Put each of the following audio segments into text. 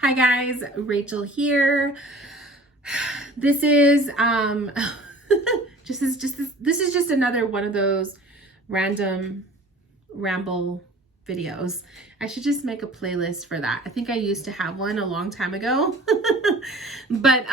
Hi guys, Rachel here. This is this is just another one of those random ramble videos. I should just make a playlist for that. I think I used to have one a long time ago. But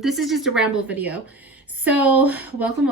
this is just a ramble video. So welcome.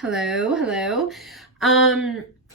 Hello.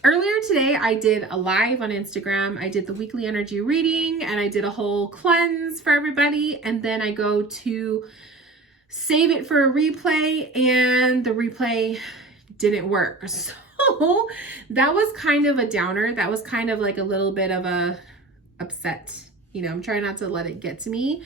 Earlier today, I did a live on Instagram. I did the weekly energy reading and I did a whole cleanse for everybody. And then I go to save it for a replay and the replay didn't work. So that was kind of a downer. That was kind of like a little bit of a upset. You know, I'm trying not to let it get to me.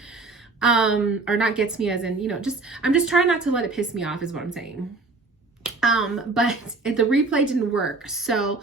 Or not get to me as in, you know, I'm just trying not to let it piss me off is what I'm saying. But the replay didn't work. So,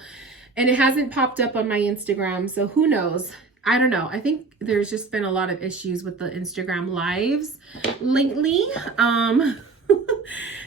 and it hasn't popped up on my Instagram. So who knows? I don't know. I think there's just been a lot of issues with the Instagram lives lately.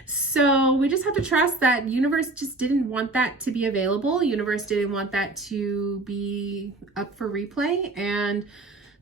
So we just have to trust that universe just didn't want that to be available. Universe didn't want that to be up for replay. And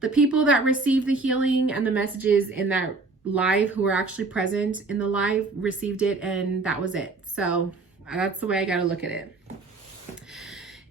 the people that received the healing and the messages in that live who were actually present in the live received it, and that was it. So that's the way I got to look at it.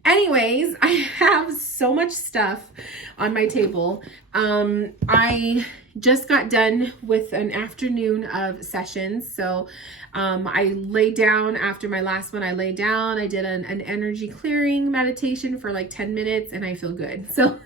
Anyways, I have so much stuff on my table. I just got done with an afternoon of sessions. So I laid down after my last one. I laid down. I did an energy clearing meditation for like 10 minutes and I feel good. So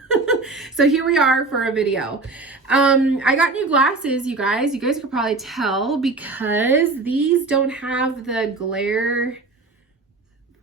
so here we are for a video. I got new glasses, you guys. You guys could probably tell because these don't have the glare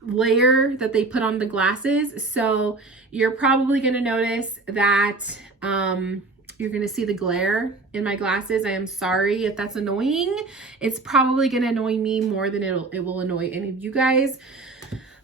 layer that they put on the glasses. So you're probably going to notice that you're going to see the glare in my glasses. I am sorry if that's annoying. It's probably going to annoy me more than it will annoy any of you guys.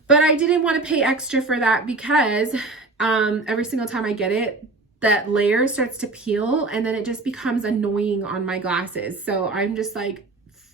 But I didn't want to pay extra for that because every single time I get it, that layer starts to peel and then it just becomes annoying on my glasses. So I'm just like,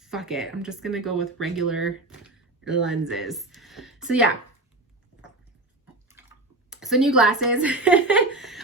fuck it. I'm just going to go with regular lenses. So yeah. So new glasses.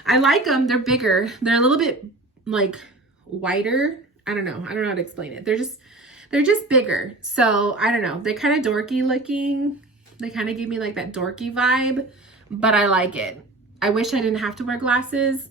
I like them. They're bigger. They're a little bit like wider. I don't know how to explain it. They're just bigger. So I don't know. They're kind of dorky looking. They kind of give me like that dorky vibe, but I like it. I wish I didn't have to wear glasses,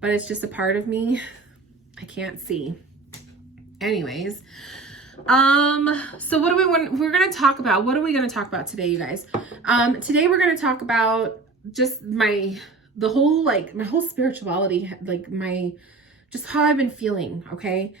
but it's just a part of me. I can't see. Anyways, so what do we're going to talk about? What are we going to talk about today, you guys? Today we're going to talk about just my whole spirituality, like just how I've been feeling. Okay.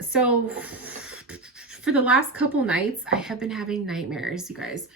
So for the last couple nights, I have been having nightmares, you guys.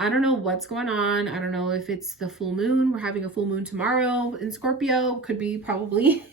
I don't know what's going on. I don't know if it's the full moon. We're having a full moon tomorrow in Scorpio. Could be, probably.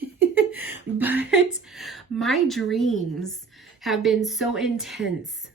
But my dreams have been so intense.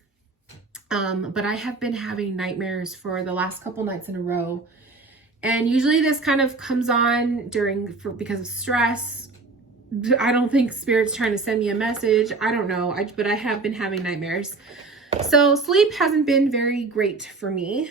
But I have been having nightmares for the last couple nights in a row. And usually this kind of comes on because of stress. I don't think Spirit's trying to send me a message. I don't know. But I have been having nightmares. So sleep hasn't been very great for me.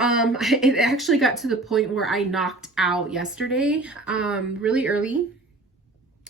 It actually got to the point where I knocked out yesterday, really early.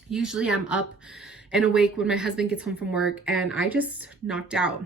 Usually I'm up and awake when my husband gets home from work, and I just knocked out.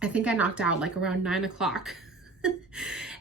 I think I knocked out like around 9 o'clock.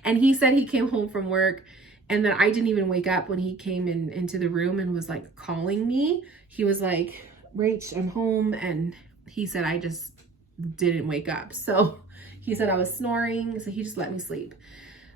And he said he came home from work and that I didn't even wake up when he came into the room and was like calling me. He was like, Rach, I'm home. And he said, I just didn't wake up. So he said I was snoring, so he just let me sleep.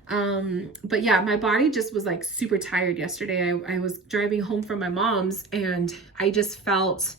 But yeah, my body just was like super tired yesterday. I was driving home from my mom's and I just felt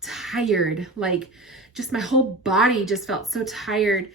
tired. Like just my whole body just felt so tired.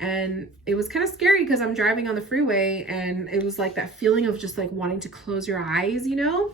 And it was kind of scary because I'm driving on the freeway and it was like that feeling of just like wanting to close your eyes, you know?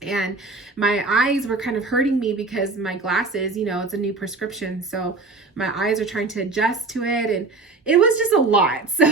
And my eyes were kind of hurting me because my glasses, you know, it's a new prescription. So my eyes are trying to adjust to it. And it was just a lot. So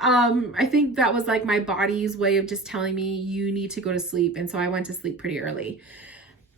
I think that was like my body's way of just telling me you need to go to sleep. And so I went to sleep pretty early.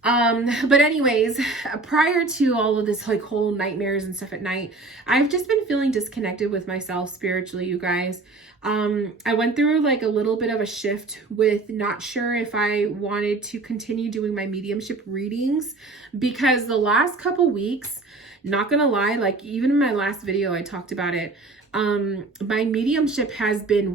But anyways, prior to all of this like whole nightmares and stuff at night, I've just been feeling disconnected with myself spiritually, you guys. I went through like a little bit of a shift with not sure if I wanted to continue doing my mediumship readings, because the last couple weeks, not gonna lie, like even in my last video, I talked about it. My mediumship has been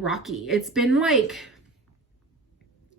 rocky. It's been like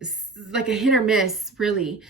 a hit or miss, really.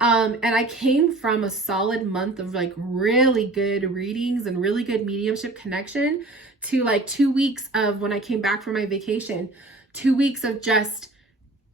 And I came from a solid month of like really good readings and really good mediumship connection to like 2 weeks of, when I came back from my vacation, 2 weeks of just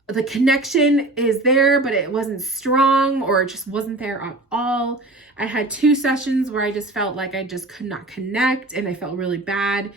the connection is there, but it wasn't strong, or it just wasn't there at all. I had 2 sessions where I just felt like I just could not connect, and I felt really bad.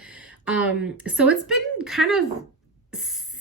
So it's been kind of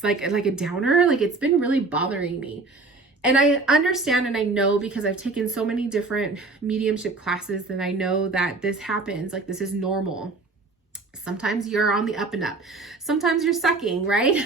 like a downer. Like, it's been really bothering me. And I understand and I know, because I've taken so many different mediumship classes, that I know that this happens. Like, this is normal. Sometimes you're on the up and up. Sometimes you're sucking, right?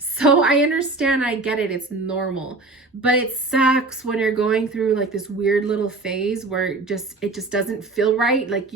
So I understand, I get it. It's normal. But it sucks when you're going through like this weird little phase where it just doesn't feel right. Like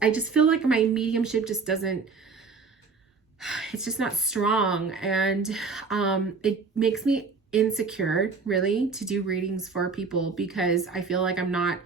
I just feel like my mediumship just doesn't, it's just not strong. And it makes me insecure, really, to do readings for people, because I feel like I'm not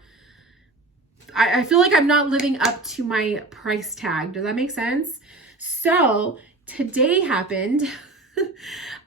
living up to my price tag. Does that make sense? So today happened.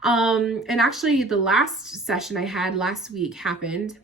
And actually the last session I had last week happened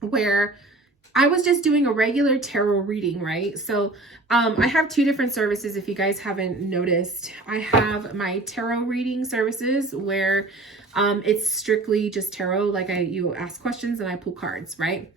where I was just doing a regular tarot reading, right? So I have 2 different services, if you guys haven't noticed. I have my tarot reading services where it's strictly just tarot, like you ask questions and I pull cards, right?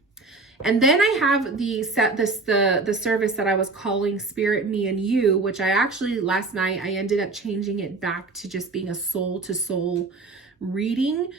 And then I have the service that I was calling Spirit, Me, and You, which I actually, last night, I ended up changing it back to just being a soul to soul reading,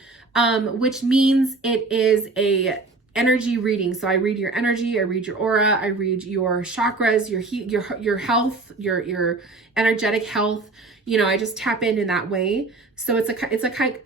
which means it is a energy reading. So I read your energy, I read your aura, I read your chakras, your health, your energetic health. You know, I just tap in that way. So it's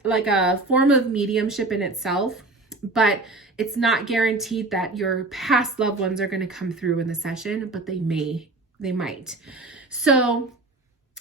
like a form of mediumship in itself, but it's not guaranteed that your past loved ones are going to come through in the session, but they might. So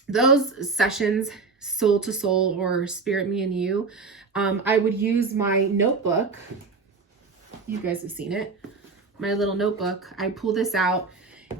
those sessions, soul to soul or Spirit, Me, and You, I would use my notebook. You guys have seen it, my little notebook. I pull this out,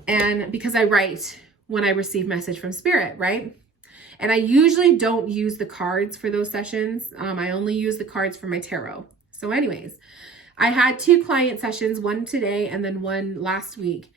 and because I write when I receive message from Spirit, right? And I usually don't use the cards for those sessions. I only use the cards for my tarot. So anyways, I had 2 client sessions, one today and then one last week,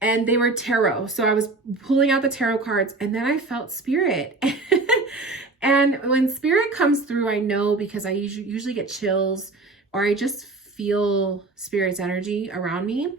and they were tarot. So I was pulling out the tarot cards, and then I felt Spirit. And when Spirit comes through, I know, because I usually get chills, or I just feel Spirit's energy around me.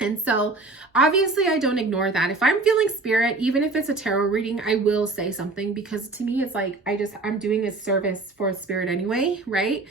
And so obviously I don't ignore that. If I'm feeling Spirit, even if it's a tarot reading, I will say something, because to me, it's like, I'm doing a service for Spirit anyway, right?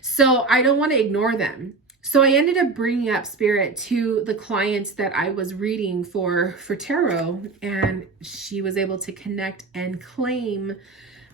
So I don't want to ignore them. So I ended up bringing up Spirit to the client that I was reading for tarot, and she was able to connect and claim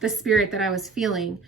the Spirit that I was feeling.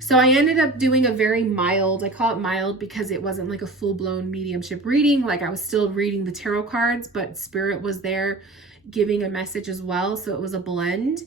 So I ended up doing a very mild, I call it mild because it wasn't like a full-blown mediumship reading. Like, I was still reading the tarot cards, but Spirit was there giving a message as well. So it was a blend.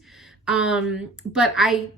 But I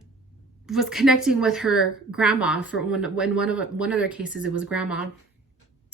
was connecting with her grandma for one of their cases, it was grandma.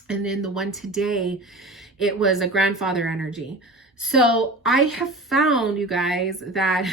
And in the one today, it was a grandfather energy. So I have found, you guys, that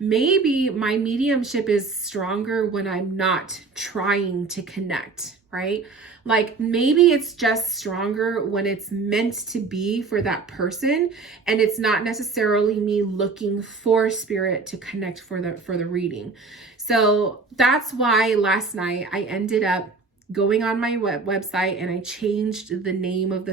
maybe my mediumship is stronger when I'm not trying to connect, right? Like, maybe it's just stronger when it's meant to be for that person, and it's not necessarily me looking for Spirit to connect for the reading. So that's why last night I ended up going on my website, and I changed the name of the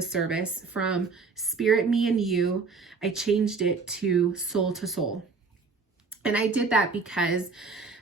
service from Spirit, Me, and You. I changed it to Soul to Soul. And I did that because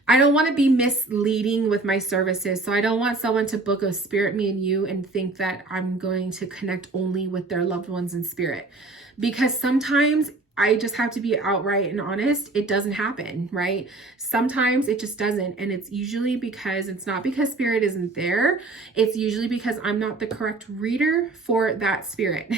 I don't want to be misleading with my services. So I don't want someone to book a Spirit, Me, and You and think that I'm going to connect only with their loved ones in spirit. Because sometimes I just have to be outright and honest. It doesn't happen, right? Sometimes it just doesn't. And it's usually because it's not because spirit isn't there. It's usually because I'm not the correct reader for that spirit.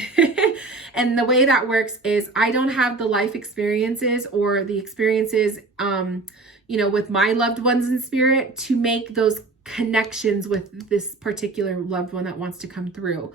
And the way that works is I don't have the life experiences or the experiences, with my loved ones in spirit to make those connections with this particular loved one that wants to come through.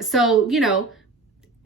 So,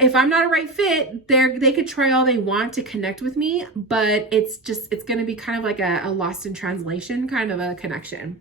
if I'm not a right fit, they could try all they want to connect with me, but it's going to be kind of like a lost in translation kind of a connection.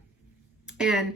And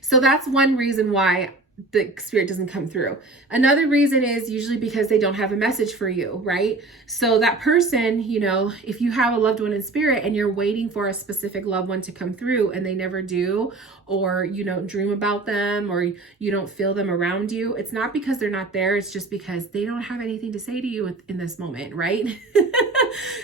so that's one reason why the spirit doesn't come through. Another reason is usually because they don't have a message for you, right? So that person, if you have a loved one in spirit and you're waiting for a specific loved one to come through and they never do, or you don't dream about them, or you don't feel them around you, it's not because they're not there. It's just because they don't have anything to say to you in this moment, right?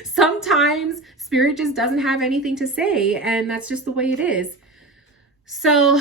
Sometimes spirit just doesn't have anything to say, and that's just the way it is. So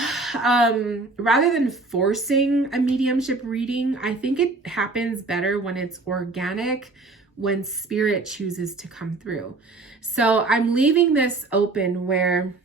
rather than forcing a mediumship reading, I think it happens better when it's organic, when spirit chooses to come through. So I'm leaving this open where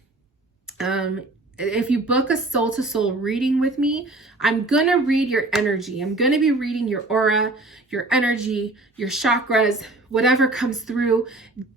if you book a soul-to-soul reading with me, I'm going to read your energy. I'm going to be reading your aura, your energy, your chakras, whatever comes through,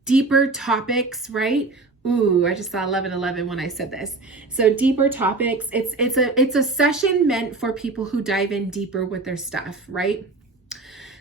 deeper topics, right? Ooh, I just saw 1111 when I said this. So deeper topics. It's a session meant for people who dive in deeper with their stuff, right?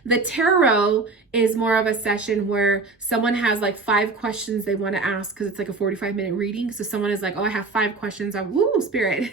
The tarot is more of a session where someone has like 5 questions they want to ask, because it's like a 45-minute reading. So someone is like, oh, I have 5 questions. Woo, spirit.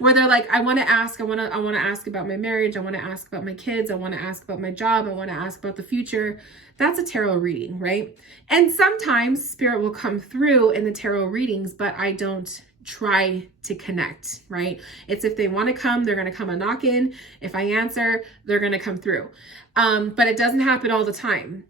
Where they're like, I want to ask about my marriage. I want to ask about my kids. I want to ask about my job. I want to ask about the future. That's a tarot reading, right? And sometimes spirit will come through in the tarot readings, but I don't try to connect, right? It's if they want to come, they're going to come and knock in. If I answer, they're going to come through. But it doesn't happen all the time.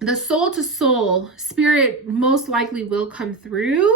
The soul to soul spirit most likely will come through,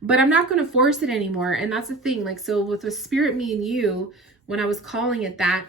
but I'm not going to force it anymore. And that's the thing. Like, so with the spirit, me and you, when I was calling it that,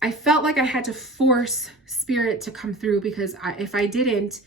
I felt like I had to force spirit to come through, because if I didn't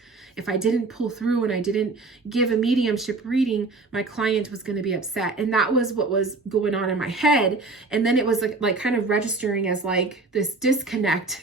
pull through and I didn't give a mediumship reading, my client was going to be upset. And that was what was going on in my head. And then it was like kind of registering as like this disconnect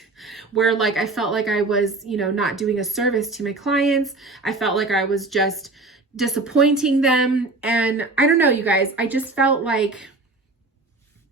where like I felt like I was, not doing a service to my clients. I felt like I was just disappointing them. And I don't know, you guys, I just felt like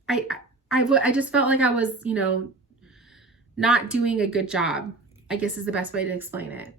I just felt like I was, not doing a good job, I guess is the best way to explain it.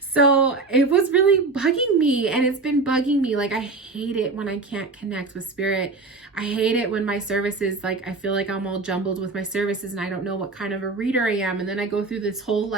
So it was really bugging me, and it's been bugging me. Like, I hate it when I can't connect with spirit. I hate it when my services, like, I feel like I'm all jumbled with my services and I don't know what kind of a reader I am. And then I go through this whole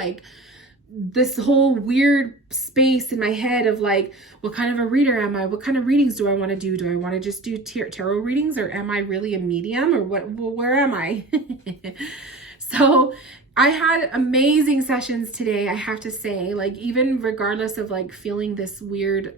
weird space in my head of like, what kind of a reader am I? What kind of readings do I want to do? Do I want to just do tarot readings, or am I really a medium, or what? Well, where am I? So I had amazing sessions today, I have to say, like, even regardless of like feeling this weird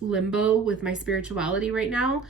limbo with my spirituality right now.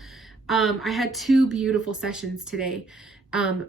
I had 2 beautiful sessions today.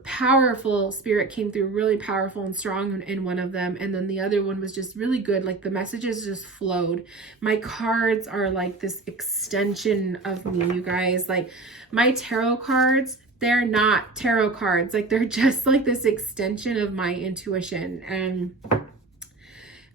Powerful spirit came through, really powerful and strong in one of them, and then the other one was just really good. Like, the messages just flowed. My cards are like this extension of me, you guys. Like, my tarot cards, they're not tarot cards. Like, they're just like this extension of my intuition. And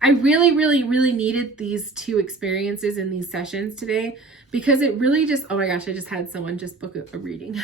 I really, really, really needed these 2 experiences in these sessions today, because it really just, oh my gosh, I just had someone just book a reading.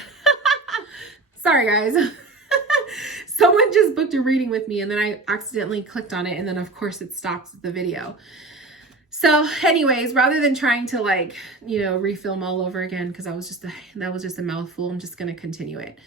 Sorry, guys. Someone just booked a reading with me, and then I accidentally clicked on it, and then of course it stops the video. So anyways, rather than trying to like, refilm all over again, because that was just a mouthful, I'm just going to continue it.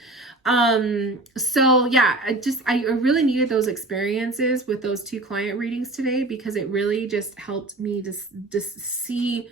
So yeah, I really needed those experiences with those 2 client readings today, because it really just helped me just see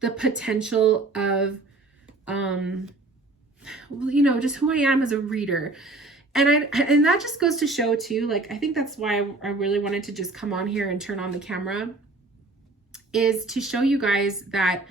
the potential of, just who I am as a reader. And that just goes to show too, like, I think that's why I really wanted to just come on here and turn on the camera, is to show you guys that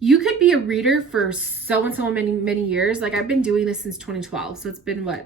you could be a reader for so and so many years. Like, I've been doing this since 2012. So it's been what,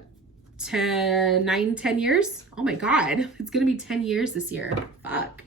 10 years. Oh my God, it's gonna be 10 years this year. Fuck.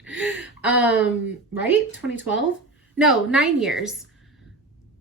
Right? 2012? No, 9 years.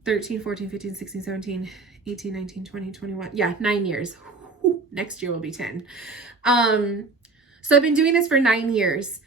13, 14, 15, 16, 17, 18, 19, 20, 21. Yeah, 9 years. Whew, next year will be 10. So I've been doing this for 9 years.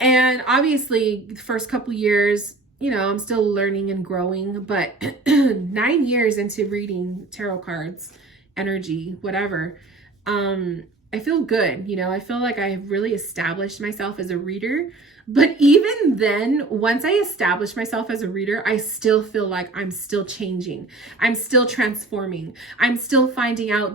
And obviously the first couple years, you know, I'm still learning and growing, but 9 years into reading tarot cards, energy, whatever, I feel good. You know, I feel like I've really established myself as a reader. But even then, once I established myself as a reader, I still feel like I'm still changing. I'm still transforming. I'm still finding out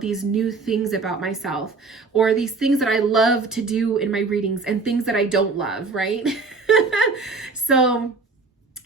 these new things about myself, or these things that I love to do in my readings and things that I don't love, right? So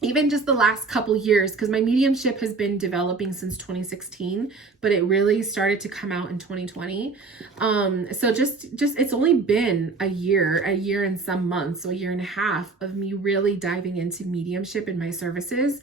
even just the last couple years, because my mediumship has been developing since 2016, but it really started to come out in 2020. So just it's only been a year and some months, so a year and a half of me really diving into mediumship in my services.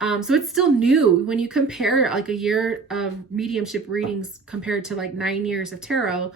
So it's still new when you compare like a year of mediumship readings compared to like 9 years of tarot.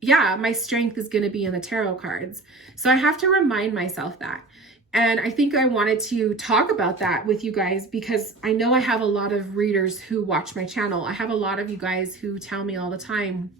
Yeah, my strength is going to be in the tarot cards. So I have to remind myself that. And I think I wanted to talk about that with you guys because I know I have a lot of readers who watch my channel. I have a lot of you guys who tell me all the time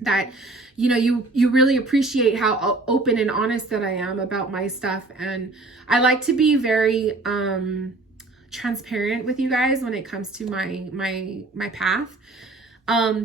that, you know, you really appreciate how open and honest that I am about my stuff. And I like to be very transparent with you guys when it comes to my path.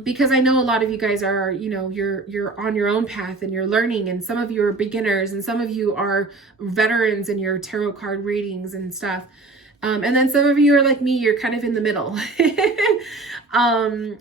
Because I know a lot of you guys are, you know, you're on your own path and you're learning, and some of you are beginners and some of you are veterans in your tarot card readings and stuff. And then some of you are like me, you're kind of in the middle.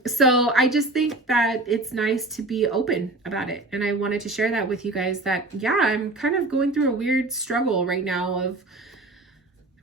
So I just think that it's nice to be open about it. And I wanted to share that with you guys that, yeah, I'm kind of going through a weird struggle right now of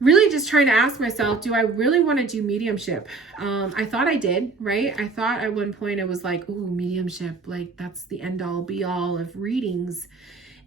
really just trying to ask myself, do I really want to do mediumship? I thought I did, right? I thought at one point it was like, ooh, mediumship, like that's the end all be all of readings.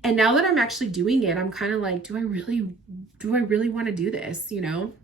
And now that I'm actually doing it, I'm kind of like, do I really want to do this? You know,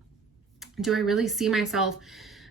do I really see myself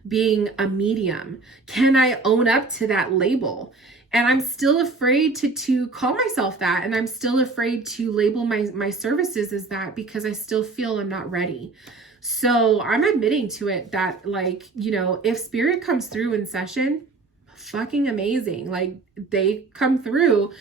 being a medium? Can I own up to that label? And I'm still afraid to call myself that. And I'm still afraid to label my services as that because I still feel I'm not ready. So I'm admitting to it that, like, you know, if spirit comes through in session, fucking amazing. Like, they come through.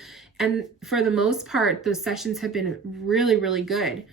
And for the most part, those sessions have been really, really good.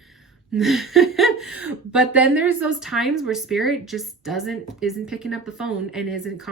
But then there's those times where spirit just isn't picking up the phone and isn't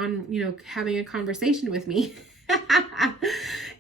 having a conversation with me.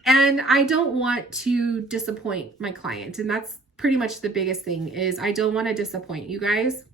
And I don't want to disappoint my client. And that's pretty much the biggest thing, is I don't want to disappoint you guys.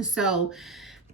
So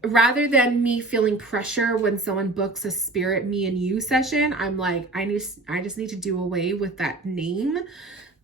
rather than me feeling pressure when someone books a spirit me and you session, I'm like, I just need to do away with that name,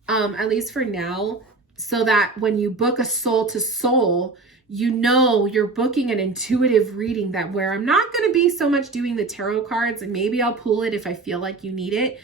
at least for now, so that when you book a soul to soul, you know you're booking an intuitive reading, that where I'm not going to be so much doing the tarot cards, and maybe I'll pull it if I feel like you need it,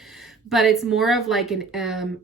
but it's more of like an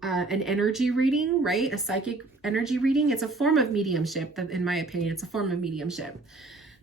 energy reading, right? A psychic energy reading. It's a form of mediumship. In my opinion, it's a form of mediumship.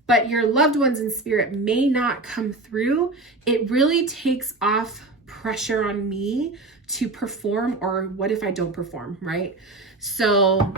But your loved ones in spirit may not come through. It really takes off pressure on me to perform, or what if I don't perform, right? So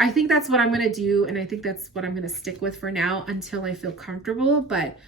I think that's what I'm going to do. And I think that's what I'm going to stick with for now until I feel comfortable. But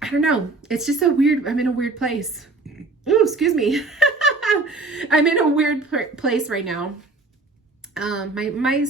I don't know. It's just I'm in a weird place. Ooh, excuse me. I'm in a weird place right now. My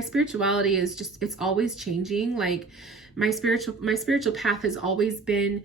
spirituality is just, it's always changing. Like my spiritual path has always been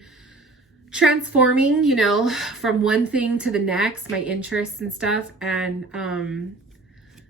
transforming, you know, from one thing to the next, my interests and stuff. And,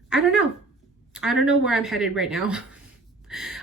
I don't know where I'm headed right now.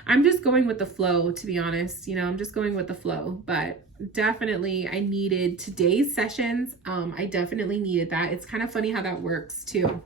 I'm just going with the flow, to be honest. You know, I'm just going with the flow, but definitely I needed today's sessions. I definitely needed that. It's kind of funny how that works too,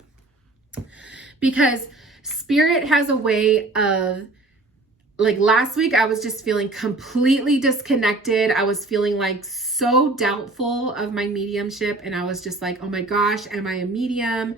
because spirit has a way of, like, last week I was just feeling completely disconnected. I was feeling like so doubtful of my mediumship. And I was just like, oh my gosh, am I a medium?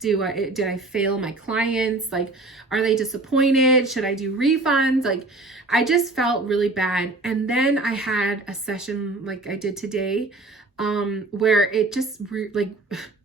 Did I fail my clients? Like, are they disappointed? Should I do refunds? Like, I just felt really bad. And then I had a session like I did today where it just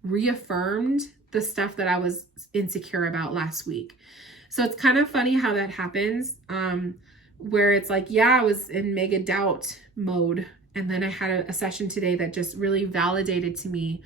reaffirmed the stuff that I was insecure about last week. So it's kind of funny how that happens, where it's like, yeah, I was in mega doubt mode. And then I had a session today that just really validated to me,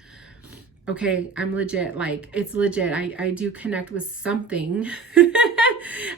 okay, I'm legit. Like, it's legit. I do connect with something.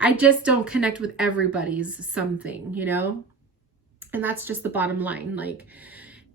I just don't connect with everybody's something, you know? And that's just the bottom line. Like,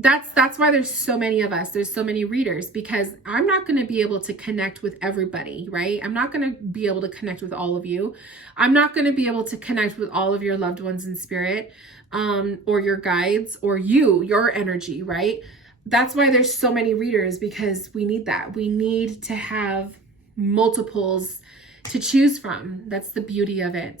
that's why there's so many of us. There's so many readers, because I'm not going to be able to connect with everybody, right? I'm not going to be able to connect with all of you. I'm not going to be able to connect with all of your loved ones in spirit, or your guides, or your energy, right? That's why there's so many readers, because we need that. We need to have multiples to choose from. That's the beauty of it.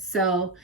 So,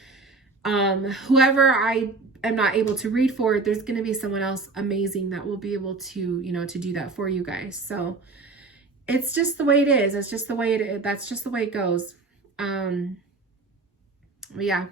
whoever I am not able to read for, there's going to be someone else amazing that will be able to, to do that for you guys. So it's just the way it is. It's just the way it is. That's just the way it goes. Yeah,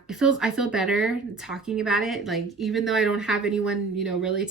I feel better talking about it. Like, even though I don't have anyone, really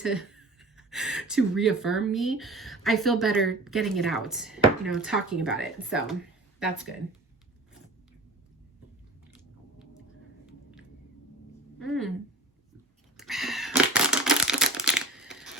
to reaffirm me, I feel better getting it out, talking about it. So that's good.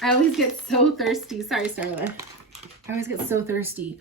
I always get so thirsty. Sorry, Starla. I always get so thirsty.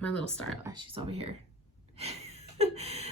My little Starla, she's over here.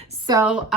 So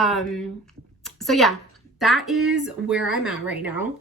yeah, that is where I'm at right now.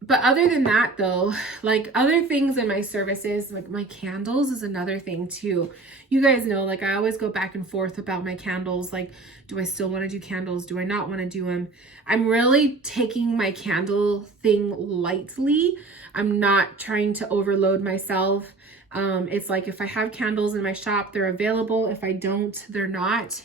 But other than that though, like other things in my services, like my candles is another thing too. You guys know, like I always go back and forth about my candles. Like, do I still want to do candles? Do I not want to do them? I'm really taking my candle thing lightly. I'm not trying to overload myself. It's like, if I have candles in my shop, they're available. If I don't, they're not,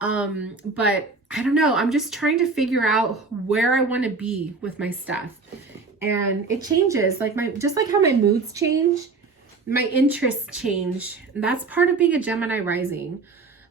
but I don't know. I'm just trying to figure out where I want to be with my stuff. And it changes, like just like how my moods change, my interests change. And that's part of being a Gemini rising,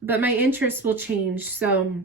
but my interests will change. So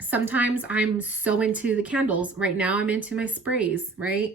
sometimes I'm so into the candles. Right now I'm into my sprays, right?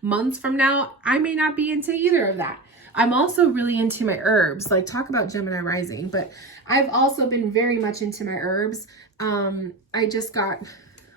Months from now, I may not be into either of that. I'm also really into my herbs. Like, talk about Gemini rising, but I've also been very much into my herbs. I just got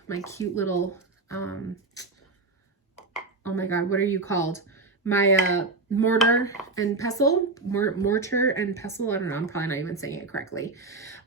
my cute little, oh my God, what are you called? My mortar and pestle. I don't know, I'm probably not even saying it correctly.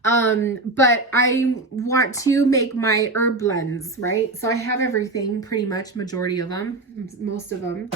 But I want to make my herb blends, right? So I have everything, pretty much, majority of them, most of them,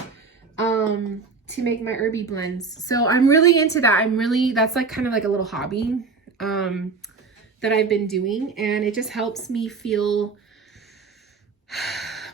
to make my herby blends. So I'm really into that. That's like kind of like a little hobby, that I've been doing, and it just helps me feel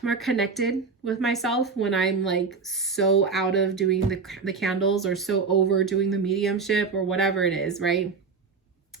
more connected with myself when I'm like so out of doing the candles, or so over doing the mediumship, or whatever it is, right?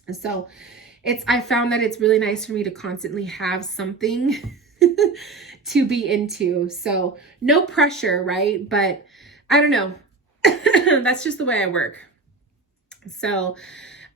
And so I found that it's really nice for me to constantly have something to be into. So no pressure, right? But I don't know. That's just the way I work. So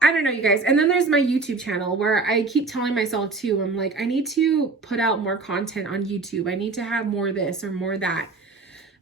I don't know, you guys. And then there's my YouTube channel, where I keep telling myself too, I'm like, I need to put out more content on YouTube. I need to have more this or more that.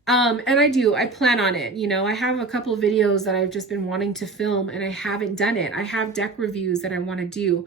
And I plan on it. I have a couple of videos that I've just been wanting to film, and I haven't done it. I have deck reviews that I want to do,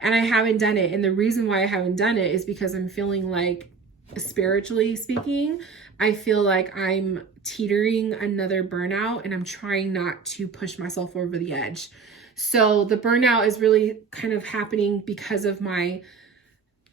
and I haven't done it. And the reason why I haven't done it is because I'm feeling like, spiritually speaking, I feel like I'm teetering another burnout, and I'm trying not to push myself over the edge. So the burnout is really kind of happening because of my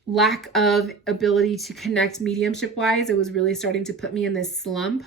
lack of ability to connect mediumship wise. It was really starting to put me in this slump.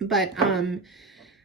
But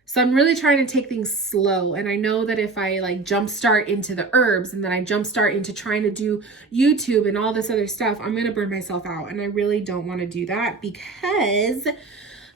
so I'm really trying to take things slow. And I know that if I like jumpstart into the herbs, and then I jumpstart into trying to do YouTube and all this other stuff, I'm going to burn myself out. And I really don't want to do that, because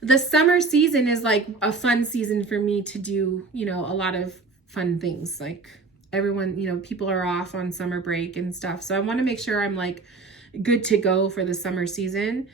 the summer season is like a fun season for me to do, a lot of fun things. Like, everyone, people are off on summer break and stuff. So I want to make sure I'm like good to go for the summer season.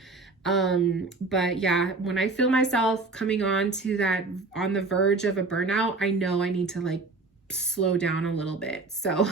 But yeah, when I feel myself coming on the verge of a burnout, I know I need to like slow down a little bit. So,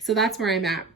so that's where I'm at.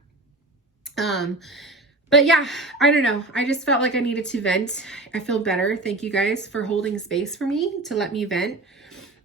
But yeah, I don't know. I just felt like I needed to vent. I feel better. Thank you guys for holding space for me to let me vent.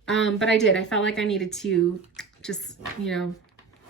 But I did. I felt like I needed to just,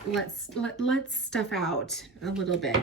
let stuff out a little bit.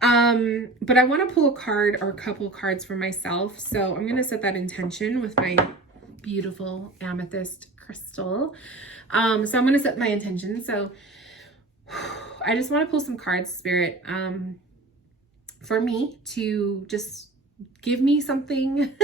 But I want to pull a card or a couple cards for myself. So I'm going to set that intention with my beautiful amethyst crystal. So I'm going to set my intention. So I just want to pull some cards, Spirit, for me to just give me something,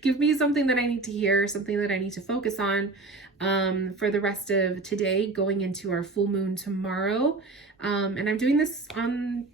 give me something that I need to hear, something that I need to focus on, for the rest of today, going into our full moon tomorrow. And I'm doing this on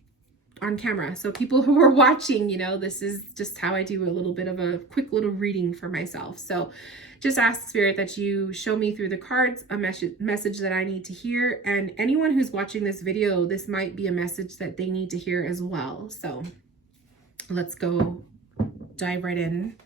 camera. So people who are watching, this is just how I do a little bit of a quick little reading for myself. So just ask Spirit that you show me through the cards a message that I need to hear. And anyone who's watching this video, this might be a message that they need to hear as well. So let's go dive right in.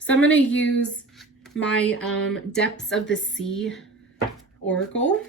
So I'm going to use my Depths of the Sea Oracle.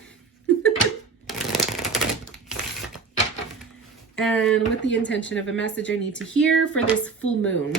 And with the intention of a message I need to hear for this full moon.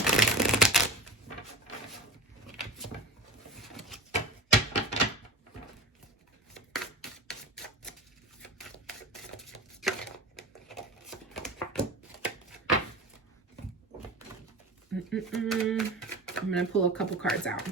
I'm going to pull a couple cards out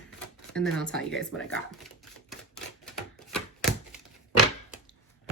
and then I'll tell you guys what I got.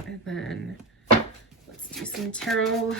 And then let's do some tarot.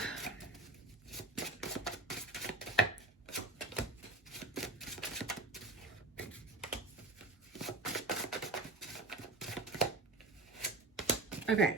Okay.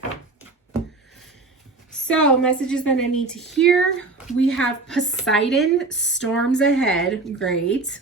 So messages that I need to hear. We have Poseidon, storms ahead. Great.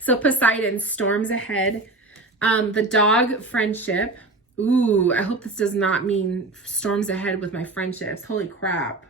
So Poseidon, storms ahead. The dog, friendship. Ooh, I hope this does not mean storms ahead with my friendships. Holy crap.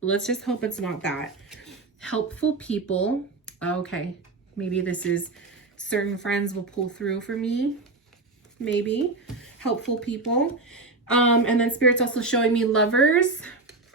Let's just hope it's not that. Helpful people. Okay. Maybe this is certain friends will pull through for me. Maybe. Helpful people. And then Spirit's also showing me lovers,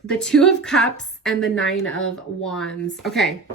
the Two of Cups, and the Nine of Wands. Okay.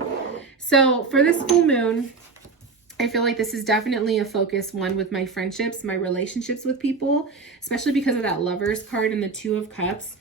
So for this full moon, I feel like this is definitely a focus one with my friendships, my relationships with people, especially because of that Lovers card and the Two of Cups.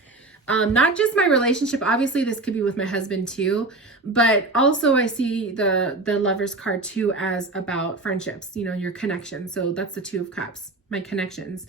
Not just my relationship, obviously this could be with my husband too, but also I see the Lovers card too as about friendships, your connections. So that's the Two of Cups, my connections.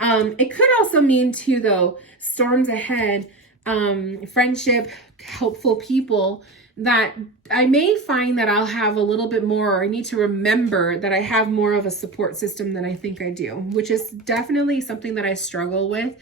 It could also mean too, though, storms ahead, friendship, helpful people, that I may find that I'll have a little bit more, or I need to remember that I have more of a support system than I think I do, which is definitely something that I struggle with.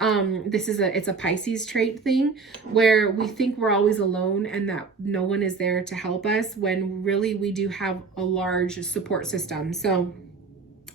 It's a Pisces trait thing where we think we're always alone and that no one is there to help us, when really we do have a large support system. So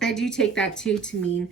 I do take that too to mean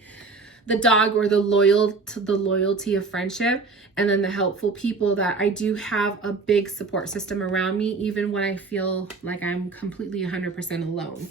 the dog, or the loyalty of friendship, and then the helpful people, that I do have a big support system around me, even when I feel like I'm completely 100% alone.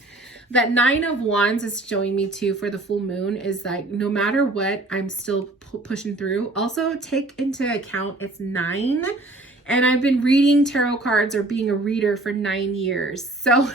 That Nine of Wands is showing me too for the full moon is that no matter what, I'm still pushing through. Also take into account it's 9, and I've been reading tarot cards or being a reader for 9 years. So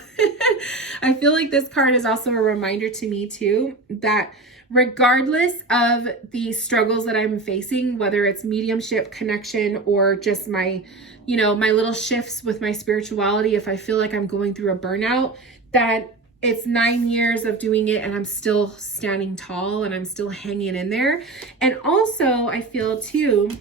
I feel like this card is also a reminder to me too, that regardless of the struggles that I'm facing, whether it's mediumship, connection, or just my little shifts with my spirituality, if I feel like I'm going through a burnout, that it's 9 years of doing it and I'm still standing tall and I'm still hanging in there. And also I feel too,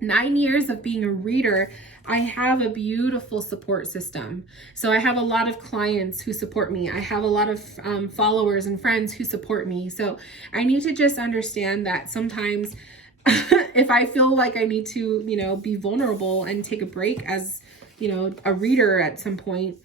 9 years of being a reader, I have a beautiful support system. So I have a lot of clients who support me. I have a lot of followers and friends who support me. So I need to just understand that sometimes if I feel like I need to, be vulnerable and take a break as, a reader at some point,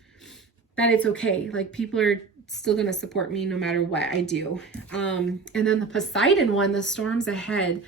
that it's okay. Like, people are still going to support me no matter what I do. And then the Poseidon one, the storms ahead.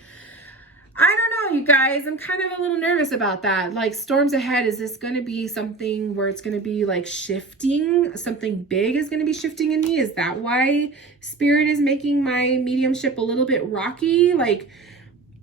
I don't know, you guys, I'm kind of a little nervous about that. Like, storms ahead, is this going to be something where it's going to be like shifting? Something big is going to be shifting in me? Is that why Spirit is making my mediumship a little bit rocky? Like,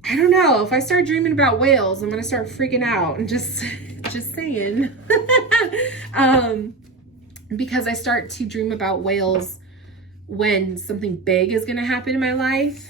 I don't know. If I start dreaming about whales, I'm going to start freaking out and just saying. Because I start to dream about whales when something big is going to happen in my life.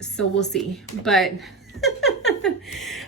So we'll see. But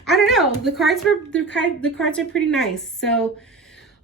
I don't know. The cards are pretty nice. So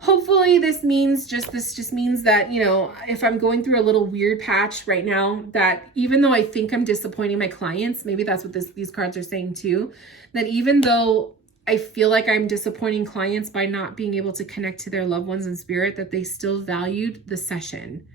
hopefully this just means that, you know, if I'm going through a little weird patch right now, that even though I think I'm disappointing my clients, maybe that's what these cards are saying too, that even though I feel like I'm disappointing clients by not being able to connect to their loved ones in spirit, that they still valued the session.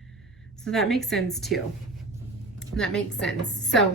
So that makes sense too. That makes sense. So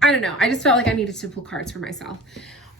I don't know. I just felt like I needed to pull cards for myself.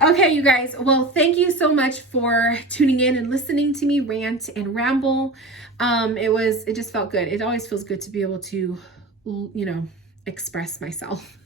Okay, you guys. Well, thank you so much for tuning in and listening to me rant and ramble. It just felt good. It always feels good to be able to, you know, express myself.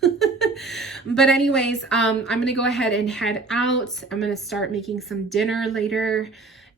But anyways, I'm going to go ahead and head out. I'm going to start making some dinner later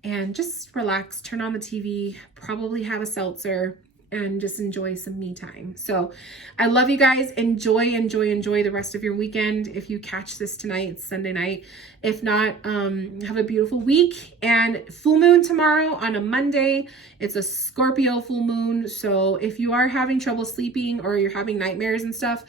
and just relax, turn on the TV, probably have a seltzer, and just enjoy some me time. So I love you guys. Enjoy the rest of your weekend. If you catch this tonight, it's Sunday night. If not, have a beautiful week. And full moon tomorrow on a Monday. It's a Scorpio full moon. So if you are having trouble sleeping or you're having nightmares and stuff,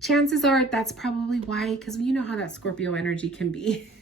chances are that's probably why, because you know how that Scorpio energy can be.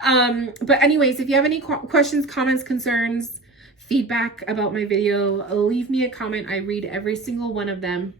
But anyways, if you have any questions, comments, concerns, feedback about my video, leave me a comment. I read every single one of them,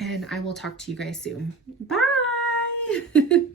and I will talk to you guys soon. Bye.